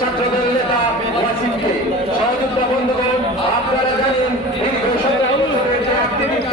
ছাত্রদের নেতা ওয়াসিমকে সহযোগিতা বন্ধুগণ, আপনারা জানেন দীর্ঘ 17 বছরের যে অ্যাক্টিভিস্ট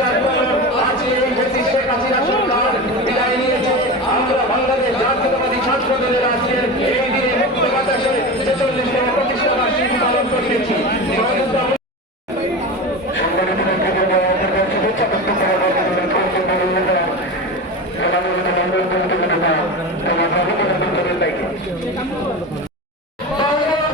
আজকে এই শেখ হাসিনা সরকার বিদায় নিয়েছে। আমরা বাংলাদেশ জাতীয়তাবাদী ছাত্র দলের আজকে এই দিনে মুক্ত বাতাসে 46তম প্রতিষ্ঠা বার্ষিকী পালন করতেছি।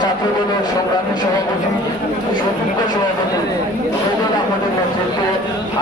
ছাত্রদলের সংগ্রামী সভাপতি সচিব সভাপতি সৈয়দ আহমদের নেতৃত্বে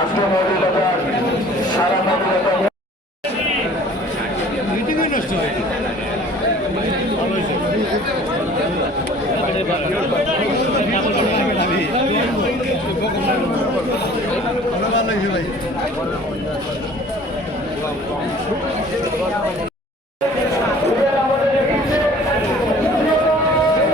আজকে মৌলিকতার সারা মৌলিকতা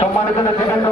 সম্মানিত নেতৃবৃন্দ,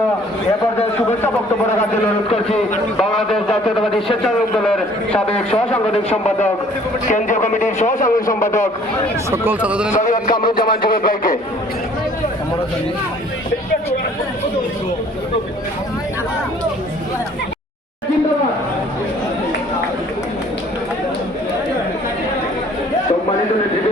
এ পর্যায়ে শুভেচ্ছা বক্তব্য রাখার জন্য অনুরোধ করছি বাংলাদেশ জাতীয়তাবাদী স্বেচ্ছাসেবক দলের সাবেক সহসাংগঠনিক সম্পাদক, কেন্দ্রীয় কমিটির সহসাংগঠনিক সম্পাদক সৈয়দ কামরুজ্জামান জুবেদ ভাইকে।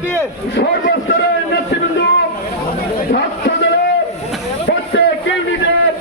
সর্বস্তরের নেতৃবৃন্দ, ছাত্র দলের প্রত্যেক ইউনিটের,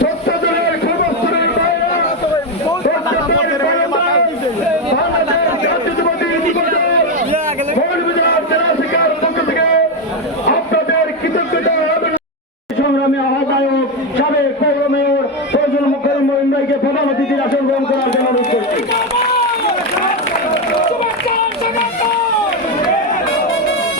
ছাত্র দলের সর্বস্তরের বাংলাদেশ জাতীয়তাবাদী মৌলভীবাজার জেলা শাখার পক্ষ থেকে আপনাদের কৃতজ্ঞতা সংগ্রামী আহ্বায়ক সাবেক পৌর মেয়র ফজলুল মোকাররম মঈন ভাইকে প্রধান অতিথির আসন গ্রহণ করার জন্য অনুরোধ করছি।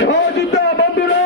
সহযোগিতা বন্ধুরা,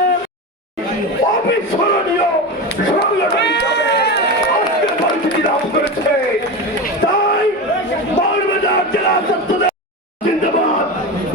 অবিস্মরণীয় সংগঠন হিসাবে আজকে পরিচিতি লাভ করেছে। তাই মৌলভীবাজার জেলা ছাত্রদের জিন্দাবাদ,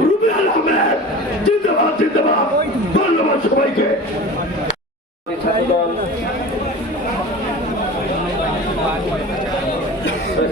রুবেল আহমেদ জিন্দাবাদ জিন্দাবাদ। ধন্যবাদ সবাইকে। ছাত্রদল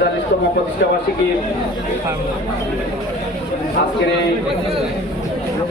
৪৬তম প্রতিষ্ঠাবার্ষিকীর আজকের এই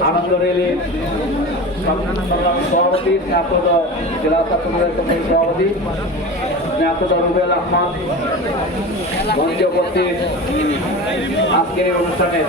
আনন্দ র্যালির সভাপতি ছাত্রদল জেলা ছাত্রদলের সভাপতি ছাত্রদল রুবেল আহমদ মঞ্চে উপস্থিত আজকের এই অনুষ্ঠানের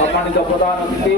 সম্মানিত প্রধান অতিথি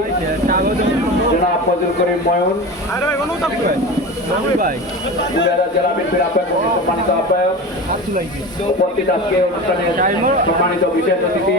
জনাব ফজলুল করিম ময়ন, জেলা বিএনপির আহ্বায়ক, সম্মানিত আহ্বায়ক, উপস্থিত আজকে অনুষ্ঠানের সম্মানিত বিশেষ অতিথি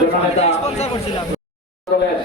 জননেতা দলের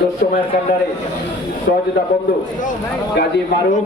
দুঃসময়ের কান্ডারি সহযোগিতা বন্ধু গাজী মারুফ,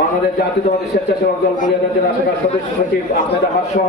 বাংলাদেশ জাতীয়তাবাদী স্বেচ্ছাসেবক দল মৌলভীবাজার জেলা শাখার সদস্য সচিব আহমেদ আহাদ সহ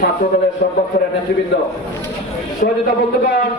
ছাত্র দলের সর্বস্তরের নেতৃবৃন্দ, সহযোগিতা বন্ধুগণ,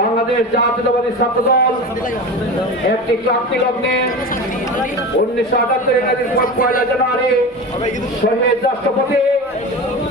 বাংলাদেশ জাতীয়তাবাদী ছাত্র দল একটি ক্রান্তি লগ্নে 1978 ইংরেজির 1 জানুয়ারি শহীদ রাষ্ট্রপতি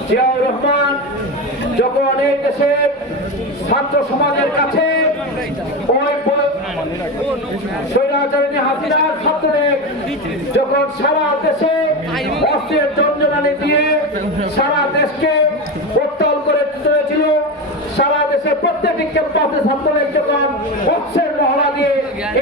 জিয়াউর রহমান যখন এই দেশের ছাত্র সমাজের কাছে ওই স্বৈরাচারিণী হাসিনার ছাত্রদের যখন সারা দেশে অস্ত্রের জঞ্জনানি দিয়ে সারা দেশকে উত্তাল করে তুলেছিল, সারা দেশে প্রত্যেকটি ক্যাম্পাসে ছাত্রদের যখন অস্ত্রের মহড়া দিয়ে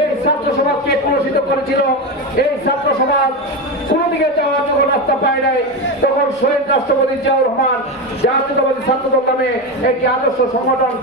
এই ছাত্র সমাজকে কলুষিত করেছিল, এই ছাত্র সমাজ কোন দিকে যাওয়ার যখন রাস্তা পায় নাই, তখন শহীদ রাষ্ট্রপতি জিয়াউর রহমান জাতীয়তাবাদী ছাত্রদল নামে একটি আদর্শ সংগঠন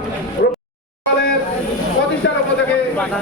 প্রতিষ্ঠার থেকে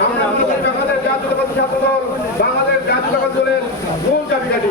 আমরা বাংলাদেশ জাতীয়তাবাদী ছাত্রদল বাংলাদেশ জাতীয়তাবাদী দলের মূল চাবিকাঠি।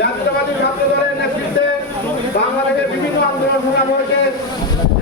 জাতীয়তাবাদী ছাত্র দলের নেতৃত্বে বাংলাদেশের বিভিন্ন আন্দোলন সংগ্রাম হয়েছে,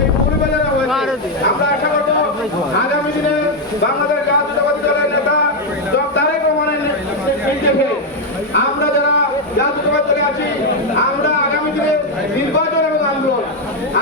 এই মৌলভীবাজারে হয়েছে। আমরা আশা করব আগামী দিনে বাংলাদেশ জাতীয়তাবাদী দলের নেতা তারেক রহমানের নির্দেশে আমরা যারা জাতীয়তাবাদী দলে আছি, আমরা আগামী দিনে নির্বাচন এবং আন্দোলন,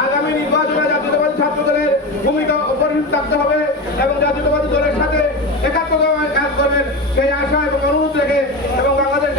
আগামী নির্বাচনে জাতীয়তাবাদী ছাত্র দলের ভূমিকা অপরিহার্য থাকতে হবে এবং জাতীয়তাবাদী দলের সাথে একাত্মভাবে কাজ করবেন সেই আশা এবং অনুরোধ রেখে এবং বাংলাদেশ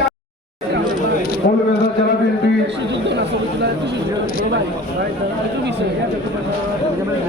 মৌলভীবাজার জেলা বিএনপি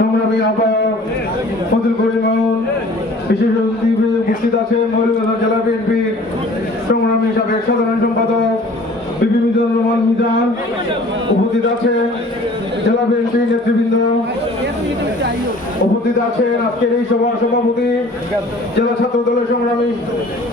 সংগ্রামী আহ্বায়ক ফজলুল করিম ময়ন, বিশেষ অতিথি উপস্থিত আছেন মৌলভীবাজার জেলা বিএনপি সংগ্রামী সাবেক সাধারণ সম্পাদক বিপিন রহমান মিজান, উপস্থিত আছে জেলা বিএনপি নেতৃবৃন্দ, উপস্থিত আছে আজকের এই সভার সভাপতি জেলা ছাত্র দলের সংগ্রামী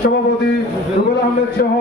সভাপতি রুবেল আহমেদ সহ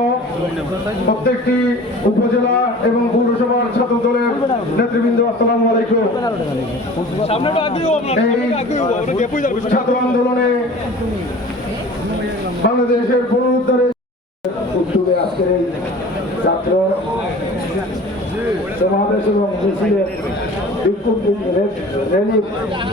প্রত্যেকটি উপজেলা এবং পৌরসভার ছাত্র দলের নেতৃবৃন্দ, আসসালামু আলাইকুম। এই ছাত্র আন্দোলনে বাংলাদেশের পুনরুদ্ধারে উদ্যোগে আজকের এই ছাত্র সমাবেশ এবং মিছিলের বিক্ষোভ র্যালি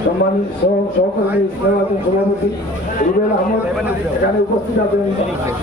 সম্মানিত সহকারী নির্বাচন সভাপতি রুবেল আহমদ, এখানে উপস্থিত আছেন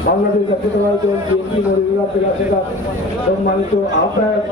বাংলাদেশ জাতীয়তাবাদী দল বিএনপি মৌলভীবাজার জেলা শাখার সম্মানিত আহ্বায়ক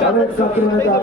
সাবেক ছাত্র নেতা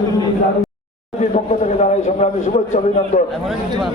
পক্ষ থেকে জানাই সংগ্রামী শুভেচ্ছা অভিনন্দন।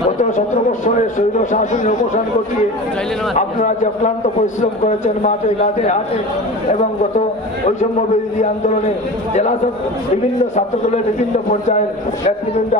গত 17 বছরের স্বৈর শাসনের অবসান ঘটিয়ে আপনারা যে ক্লান্ত পরিশ্রম করেছেন মাঠে ঘাটে হাটে এবং গত বৈষম্য বিরোধী আন্দোলনে জেলা বিভিন্ন ছাত্র দলের বিভিন্ন পর্যায়ের নেতৃবৃন্দ